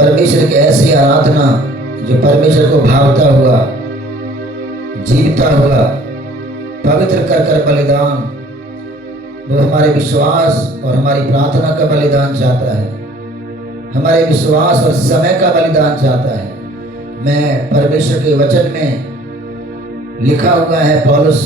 परमेश्वर की ऐसी आराधना जो परमेश्वर को भावता हुआ, जीवता हुआ, पवित्र कर कर बलिदान, वो हमारे विश्वास और हमारी प्रार्थना का बलिदान चाहता है, हमारे विश्वास और समय का बलिदान चाहता है। मैं परमेश्वर के वचन में लिखा हुआ है, पौलुस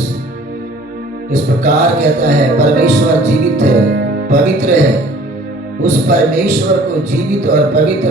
इस प्रकार कहता है, परमेश्वर जीवित है, पवित्र है। उस परमेश्वर को जीवित और पवित्र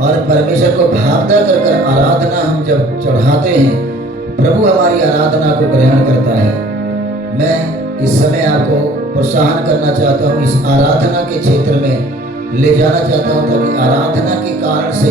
और परमेश्वर को भावता कर कर आराधना हम जब चढ़ाते हैं, प्रभु हमारी आराधना को ग्रहण करता है। मैं इस समय आपको प्रोत्साहन करना चाहता हूँ, इस आराधना के क्षेत्र में ले जाना चाहता हूँ, ताकि आराधना के कारण से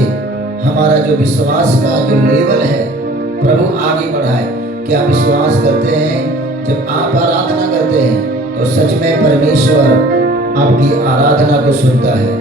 हमारा जो विश्वास का जो लेवल है प्रभु आगे बढ़ाए। क्या विश्वास करते हैं जब आप आराधना करते हैं तो सच में परमेश्वर आपकी आराधना को सुनता है,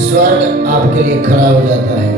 स्वर्ग आपके लिए खड़ा हो जाता है,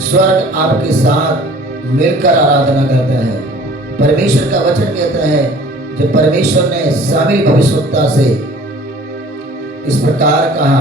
स्वर्ग आपके साथ मिलकर आराधना करता है। परमेश्वर का वचन कहता है, जब परमेश्वर ने सामुएल भविष्यवक्ता से इस प्रकार कहा,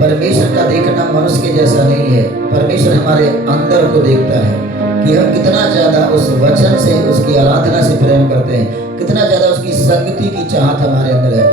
परमेश्वर का देखना मनुष्य के जैसा नहीं है, परमेश्वर हमारे अंदर को देखता है कि हम कितना ज्यादा उस वचन से, उसकी आराधना से प्रेम करते हैं, कितना ज्यादा उसकी संगति की चाहत हमारे अंदर है।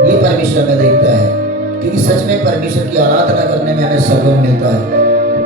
ये परमेश्वर में देखता है, क्योंकि सच में परमेश्वर की आराधना करने में हमें सुकून मिलता है।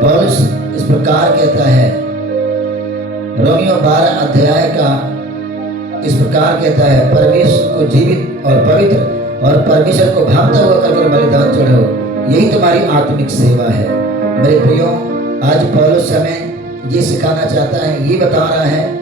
पौलुस इस प्रकार कहता है, रोमियो 12 अध्याय का इस प्रकार कहता है, परमेश्वर को जीवित और पवित्र और परमेश्वर को भावता हुआ कर बलिदान चढ़ाओ, यही तुम्हारी आत्मिक सेवा है। मेरे प्रियो, आज पौलुस हमें ये सिखाना चाहता है, ये बता रहा है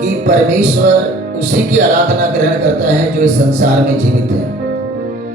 कि परमेश्वर उसी की आराधना ग्रहण करता है जो इस संसार में जीवित है।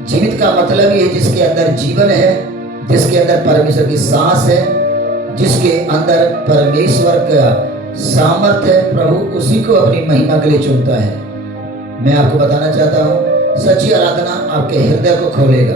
जीवित का मतलब ये है जिसके अंदर जीवन है, जिसके अंदर परमेश्वर की सांस है, जिसके अंदर परमेश्वर का सामर्थ्य है, प्रभु उसी को अपनी महिमा के लिए चुनता है। मैं आपको बताना चाहता हूँ, सच्ची आराधना आपके हृदय को खोलेगा।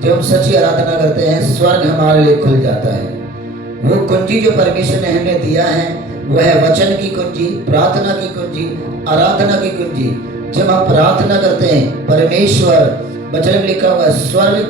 जब हम सच्ची आराधना करते हैं, स्वर्ग हमारे लिए खुल जाता है। वो कुंजी जो परमेश्वर ने हमें दिया है, वो है वचन की कुंजी, प्रार्थना की कुंजी, आराधना की कुंजी। जब हम प्रार्थना करते हैं, परमेश्वर, वचन में लिखा हुआ स्वर्ग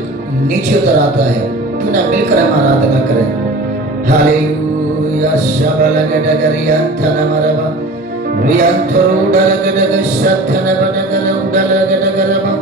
नीचे उतर आता है। क्यों ना मिलकर हम आराधना करें। हालेलुया। शबलगडगरियंथनमरबा रियंथरुडलगडगशथनबनगरुडलगडगरबा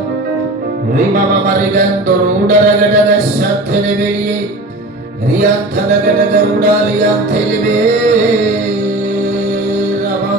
रिमममरिगंदरुडलगडगशथनबेलिये रियंथलगडगरुडालियंथलिबेरबा।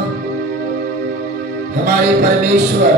हमारे परमेश्वर,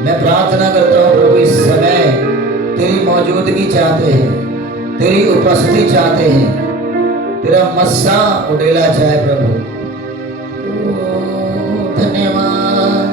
मैं प्रार्थना करता हूँ प्रभु, इस समय तेरी मौजूदगी चाहते हैं, तेरी उपस्थिति चाहते हैं, तेरा मस्सा उड़ेला जाए प्रभु। धन्यवाद।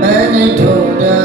मैंने ढूंढा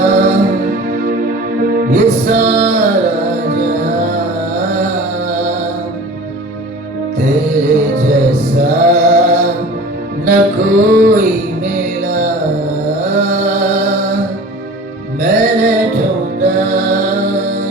ये सारा जहां, तेरे जैसा न कोई मिला। मैंने ढूंढा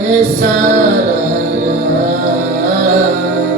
ये सारा जहां,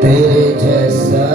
तेरे जैसा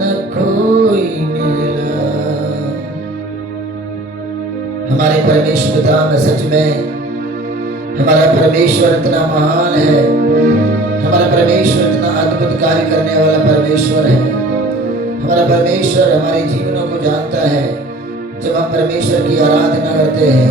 न कोई मिला। हमारे परमेश्वर पिता में सच में हमारा परमेश्वर इतना महान है, हमारा परमेश्वर इतना अद्भुत कार्य करने वाला परमेश्वर है। हमारा परमेश्वर हमारे जीवनों को जानता है। जब हम परमेश्वर की आराधना करते हैं,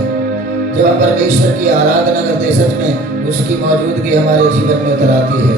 जब हम परमेश्वर की आराधना करते हैं, सच में उसकी मौजूदगी हमारे जीवन में उतर आती है।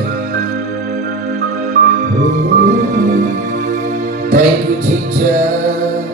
Thank you Jesus,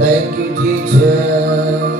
thank you Jesus.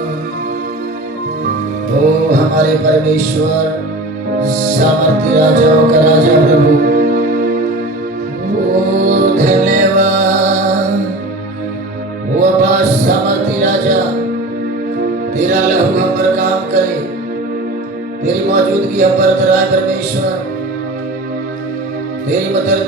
ओ हमारे परमेश्वर, सामर्थ्य राजाओं का राजा प्रभु, ओ धन्यवाद। वो अपार सामर्थ्य राजा, तेरा लहू हम पर काम करे, तेरी मौजूदगी हम पर उतराए परमेश्वर। तेरी मदद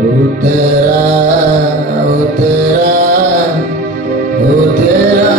उतरा उतरा उतरा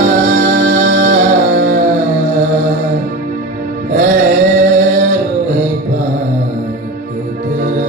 रूहे पाक उतरा।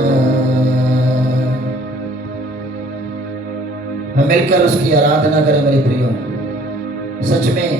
हम मिलकर उसकी आराधना करें मेरे प्रियो। सच में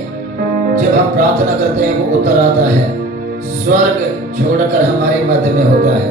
जब हम प्रार्थना करते हैं वो उतर आता है, स्वर्ग छोड़कर हमारे मध्य में होता है,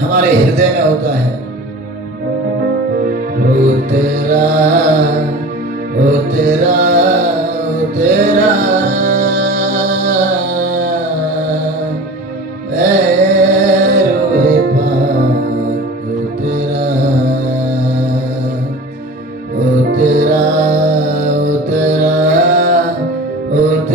हमारे हृदय में होता है। ओ तेरा, ओ तेरा, ओ तेरा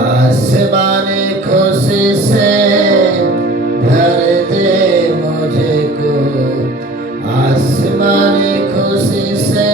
आसमाने खुशी से भर दे मुझको, आसमाने खुशी से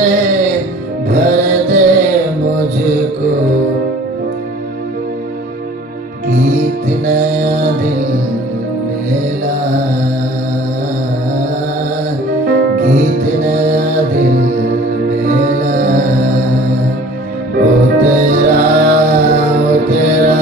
भर दे मुझको, गीत नया दिल मेला, गीत नया दिल मेला। ओ तेरा, ओ तेरा,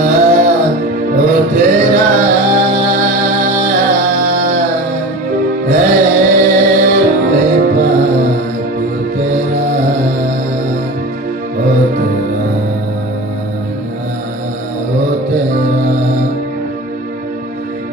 ओ तेरा है वे पाक, ओ तेरा, ओ तेरा, ओ तेरा,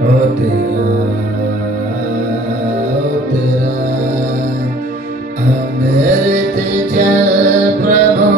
ओ तेरा, ओ तेरा अमृत जल प्रभु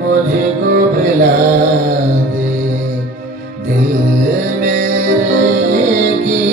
मुझको पिला दे, दिल मेरे की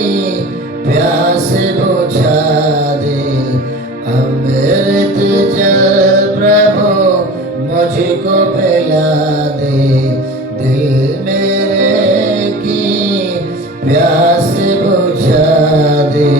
प्यास बुझा दे। अमृत जल प्रभु मुझको पिला दे, दिल मेरे की प्यास बुझा दे।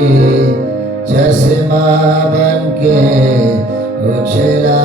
चश्मा बन के उछला,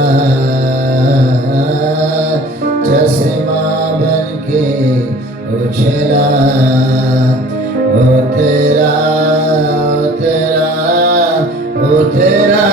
चश्मा बन के उछला। ओ तेरा, ओ तेरा, ओ तेरा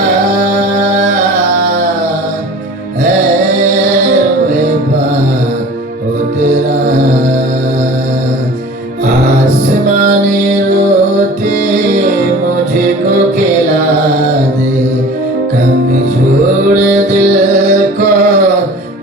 है वे पाक, ओ तेरा। आसमानी रोटी मुझको खिला दे, कमजोर दिल को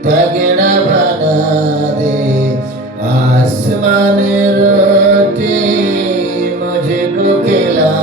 तगड़ा बना दे। आसमानी रोटी मुझको खिला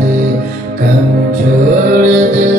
दे, कमजोर दिल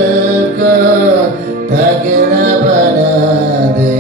को तगड़ा बना दे।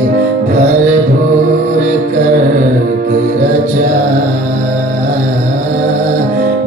भरपूर करके रचा,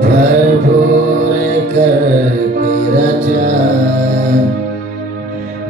भरपूर करके रचा।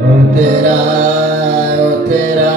ओ तेरा, ओ तेरा,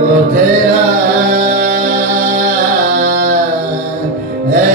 ओ तेरा है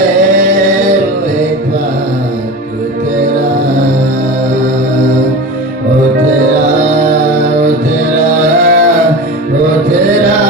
वे पाक, ओ तेरा, ओ तेरा, ओ तेरा, ओ तेरा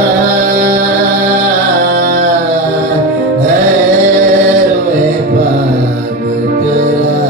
है वे पाक, ओ तेरा।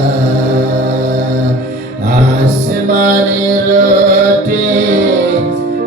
आसमानी रोटी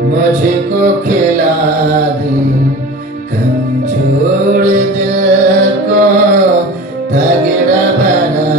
मुझको खिला दे, कमजोर दिल को तगड़ा बना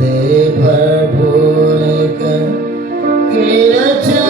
दे। भरपूर करके रचा,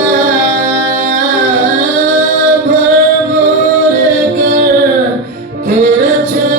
भरपूर करके रचा।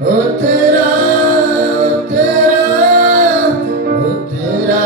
ओ तेरा, ओ तेरा, ओ तेरा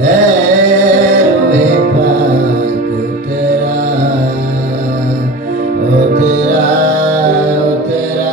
है वे पाक, ओ तेरा, ओ तेरा, ओ तेरा,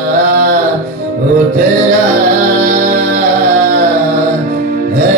ओ तेरा है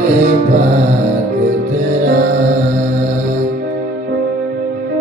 वे पाक, ओ तेरा।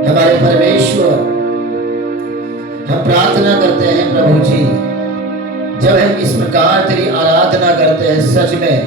हमारे परमेश्वर, हम प्रार्थना करते हैं प्रभु जी, जब हम इस प्रकार तेरी आराधना करते हैं, सच में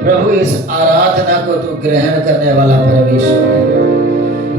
प्रभु इस आराधना को तू ग्रहण करने वाला परमेश्वर है।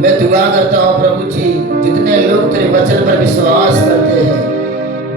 मैं दुआ करता हूँ प्रभु जी, जितने लोग तेरे वचन पर विश्वास करते हैं,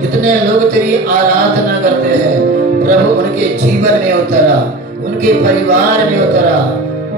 जितने लोग तेरी आराधना करते हैं प्रभु, उनके जीवन में उतरा, उनके परिवार में उतरा,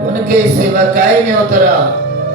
उनके सेवकाई में उतरा,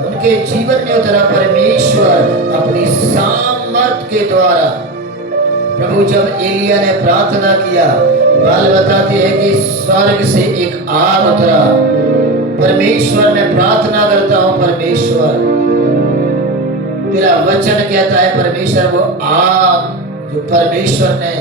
उनके जीवन में उतरा परमेश्वर अपनी सामर्थ के द्वारा प्रभु जब एलिया ने प्रार्थना किया, बाइबल बताती है कि स्वर्ग से एक आग उतरा। परमेश्वर मैं प्रार्थना करता हूं, परमेश्वर तेरा वचन कहता है, परमेश्वर वो आग जो परमेश्वर ने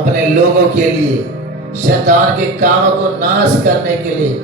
अपने लोगों के लिए शैतान के कामों को नाश करने के लिए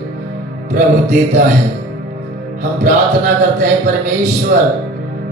प्रभु देता है। हम प्रार्थना करते हैं परमेश्वर,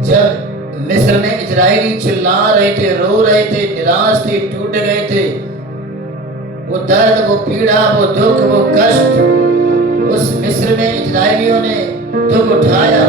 जब मिस्र में इजरायली चिल्ला रहे थे, रो रहे थे, निराश थे, टूट गए थे, वो दर्द, वो पीड़ा, वो दुख, वो कष्ट, उस मिस्र में इजरायलियों ने दुख उठाया,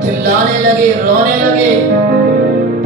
चिल्लाने लगे, रोने लगे,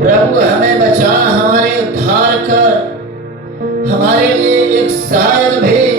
प्रभु हमें बचा, हमारे उद्धार कर, हमारे लिए एक सहायक भेज,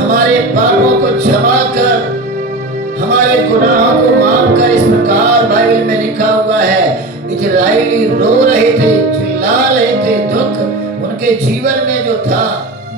हमारे पापों को क्षमा कर, हमारे गुनाहों को माफ कर। इस प्रकार बाइबल में लिखा हुआ है। इजरायली रो रहे थे, चिल्ला रहे थे, दुख उनके जीवन में जो था,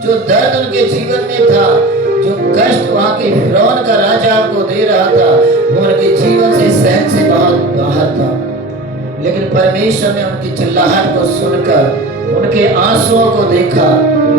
जो दर्द उनके जीवन में था, जो कष्ट वहां के फिरौन का राजा उनको दे रहा था, वो उनके जीवन से, सहन से बहुत बाहर था। लेकिन परमेश्वर ने उनकी चिल्लाहट को सुनकर, उनके आंसुओं को देखा,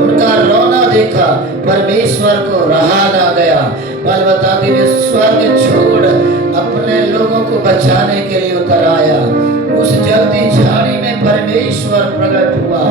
उनका रोना देखा, परमेश्वर को रहा ना गया। बाइबल बताती है स्वर्ग छोड़ अपने लोगों को बचाने के लिए उतर आया। उस जलती झाड़ी में परमेश्वर प्रकट हुआ,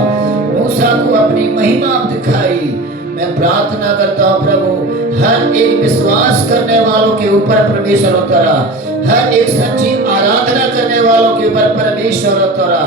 मूसा को अपनी महिमा दिखाई। मैं प्रार्थना करता हूँ प्रभु, हर एक विश्वास करने वालों के ऊपर परमेश्वर उतरा, हर एक सच्ची आराधना करने वालों के ऊपर परमेश्वर उतरा,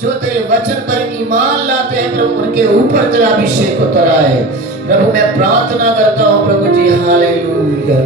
जो तेरे वचन पर ईमान लाते हैं प्रभु, उनके ऊपर तेरा अभिषेक उतरा है। प्रभु मैं प्रार्थना करता हूँ प्रभु जी, हालेलुया।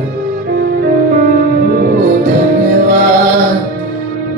ओ धन्यवाद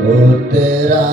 ओ तेरा,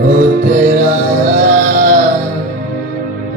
ओ तेरा,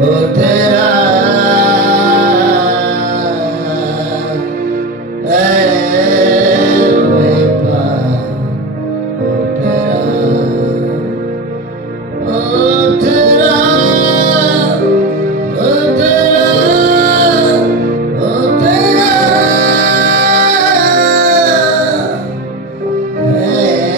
ओ तेरा,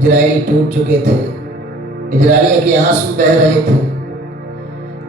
इजराइल टूट चुके थे, इजराइलियों के आंसू बह रहे थे,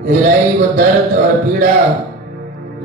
इजराइल वो दर्द और पीड़ा,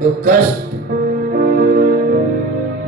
जो कष्ट,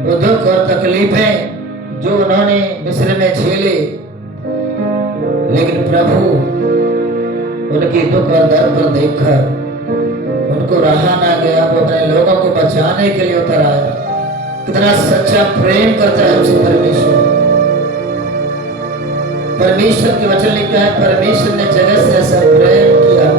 वो दुख और तकलीफें जो उन्होंने मिस्र में झेले, लेकिन प्रभु उनके दुख और दर्द को देखकर उनको रहा ना गया, वो अपने लोगों को बचाने के लिए उतर आया। कितना सच्चा प्रेम करता है उसे परमेश्वर। परमेश्वर के वचन लिखा है, परमेश्वर ने जगत से ऐसा प्रेम किया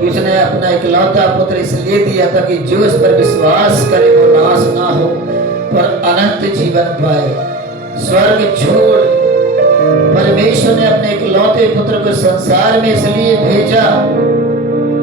कि उसने अपना इकलौता पुत्र इसलिए दिया ताकि जो इस पर विश्वास करे वो नाश ना हो पर अनंत जीवन पाए। स्वर्ग छोड़ परमेश्वर ने अपने इकलौते पुत्र को संसार में इसलिए भेजा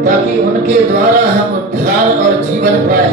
ताकि उनके द्वारा हम उद्धार और जीवन पाए।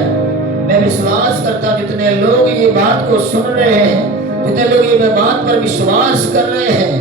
मैं विश्वास करता हूं जितने लोग ये बात को सुन रहे हैं, जितने लोग ये बात पर विश्वास कर रहे हैं,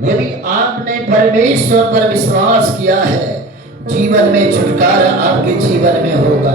यदि आपने परमेश्वर पर विश्वास किया है, जीवन में छुटकारा आपके जीवन में होगा।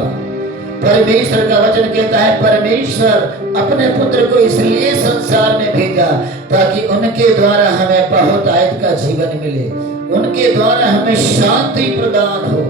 परमेश्वर का वचन कहता है, परमेश्वर अपने पुत्र को इसलिए संसार में भेजा ताकि उनके द्वारा हमें बहुत आयत का जीवन मिले, उनके द्वारा हमें शांति प्रदान हो,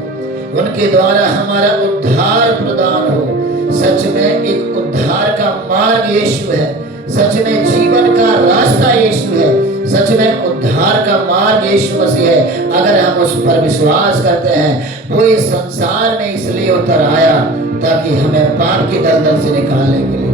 उनके द्वारा हमारा उद्धार प्रदान हो। सच में एक उद्धार का मार्ग यीशु है, सच में जीवन का रास्ता यीशु है, सच में उद्धार का मार्ग यीशु मसीह है। अगर हम उस पर विश्वास करते हैं, वो इस संसार में इसलिए उतर आया ताकि हमें पाप के दलदल से निकालने के लिए,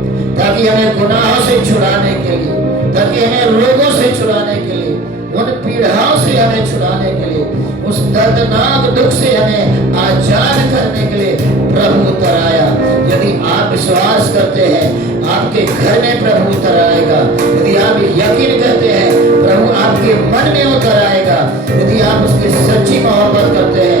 ताकि हमें गुनाहों से छुड़ाने के लिए, ताकि हमें रोगों से छुड़ाने के लिए, उन पीड़ाओं से हमें छुड़ाने के लिए, उस दर्दनाक दुख से हमें आजाद करने के लिए प्रभु उतर आया। यदि आप विश्वास करते हैं, आपके आपके घर में प्रभु उतर आएगा। यदि आप यकीन करते हैं प्रभु आपके मन में उतर आएगा, यदि आप उसकी सच्ची मोहब्बत करते हैं,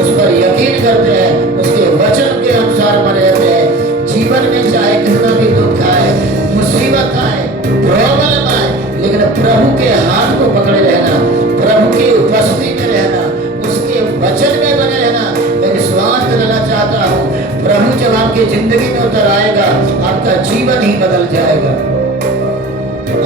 उस पर यकीन करते हैं, उसके वचन के अनुसार बने रहते हैं, जीवन में चाहे कितना भी दुख आए, मुसीबत आए, प्रॉब्लम आए, लेकिन प्रभु के हाथ को पकड़े रहना, प्रभु की उपस्थिति में रहना, उसके वचन में बने रहना। मैं विश्वास करना चाहता हूँ प्रभु जब आपकी जिंदगी में उतर आएगा, आपका जीवन ही बदल जाएगा,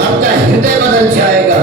आपका हृदय बदल जाएगा।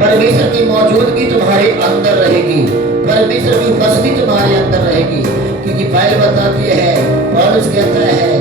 परमेश्वर की मौजूदगी तुम्हारे अंदर रहेगी, परमेश्वर की उपस्थिति तुम्हारे अंदर रहेगी। क्योंकि बाइबल बताती है, पौलुस कहता है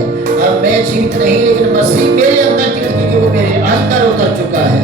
अब मैं जीवित नहीं लेकिन मसीह मेरे अंदर जीवित, क्योंकि वो मेरे अंदर उतर चुका है।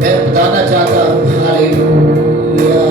मैं बताना चाहता हूँ हालेलुया।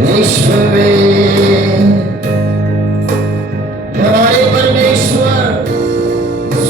विश्व में हमारे परमेश्वर,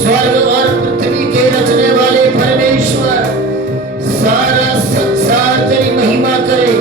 स्वर्ग और पृथ्वी के रचने वाले परमेश्वर, सारा संसार तेरी महिमा करे।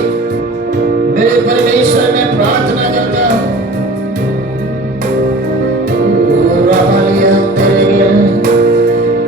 मेरे परमेश्वर मैं प्रार्थना करता हूँ,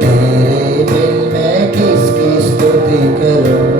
तेरे बिन मैं किसकी स्तुति करूं,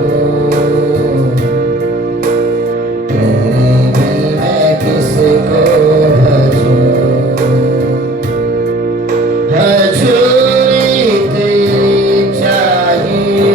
तेरे बिन मैं किसको भजूं। हजूरी तेरी चाहिए,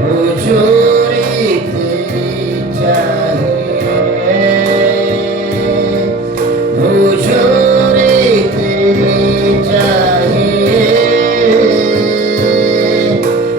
हुजूरी तेरी चाहिए, हुजूरी तेरी चाहिए,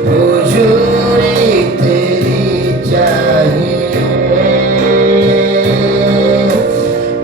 हुजूरी तेरी चाहिए।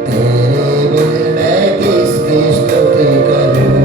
तेरे बिन मैं किसकी स्तुति करूं,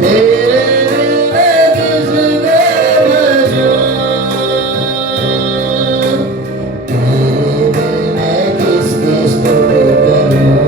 तेरे बिन मैं किसको भजूं, तेरे बिन मैं किसकी स्तुति करूं,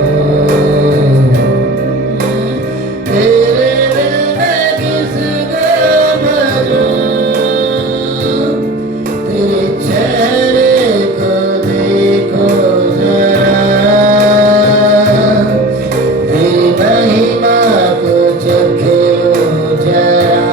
तेरे बिन मैं किसको भजूं। तेरे चेहरे को देखो जरा, तेरी महिमा को चखो जरा,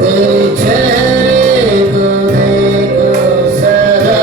तेरे चेहरे को देखो जरा,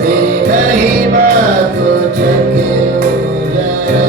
तेरी महिमा को चखो जरा।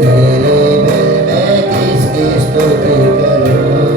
तेरे बिन मैं किसकी स्तुति करूं,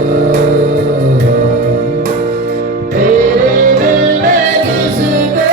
तेरे बिन मैं किसको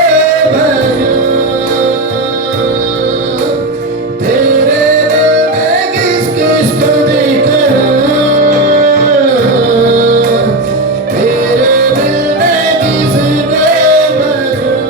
भजूं, तेरे बिन मैं किसकी स्तुति करूं, तेरे बिन मैं किसको भजूं।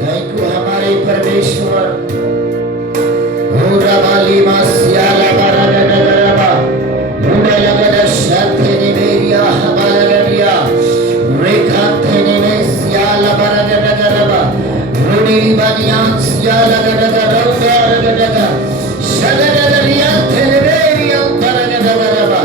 थैंक यू हमारे परमेश्वर। Urabali masyala baragadagaba, Uralagada shathini meria habalagaria, Rekhathini mesyala baragadagaba, Rudi banyan syala gadagadaga, Shadagadaria thini baragadagaba।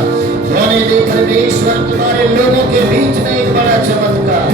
होने दे परमेश्वर तुम्हारे लोगों के बीच में एक बड़ा चमत्कार।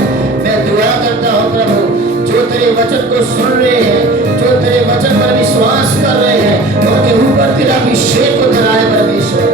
मैं दुआ करता हूँ प्रभु, जो तेरे वचन को सुन रहे हैं, जो तेरे वचन पर विश्वास कर रहे हैं, उनके ऊपर तेरा अभिषेक को कराए परमेश्वर।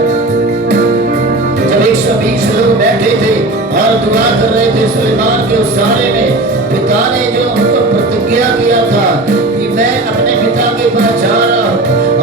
जब 120 लोग बैठे थे और दुआ कर रहे थे सुलेमान के उसारे में, पिता ने जो उनको प्रतिज्ञा किया था कि मैं अपने पिता के पास जा रहा हूँ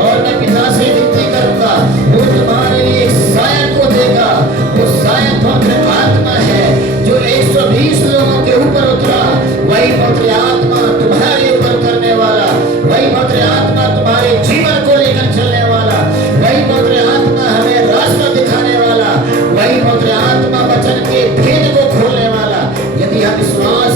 और मैं पिता से विनती करूंगा, वो तुम्हारे लिए एक सायक को देगा। वो सायक पवित्र आत्मा है जो 120 लोगों के ऊपर उतरा। वही पवित्र आत्मा तुम्हारे ऊपर उतरने वाला, वही पवित्र आत्मा तुम्हारे जीवन को लेकर चलने वाला, वही पवित्र आत्मा हमें रास्ता दिखाने वाला, वही पवित्र आत्मा वचन के भेद को खोलने वाला। यदि हम विश्वास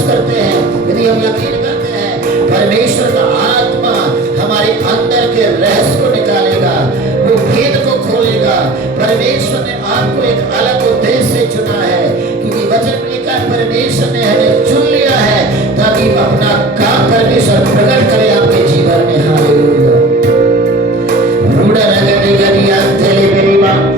करते हैं, यदि हम यकीन करते हैं, परमेश्वर का आत्मा हमारे अंदर के रहस्य को निकालेगा, वो भेद को खोलेगा। परमेश्वर ने आपको एक अलग उद्देश्य से चुना है, क्योंकि वचन में लिखा है परमेश्वर ने हमें चुन लिया है ताकि अपना काम परमेश्वर प्रकट करे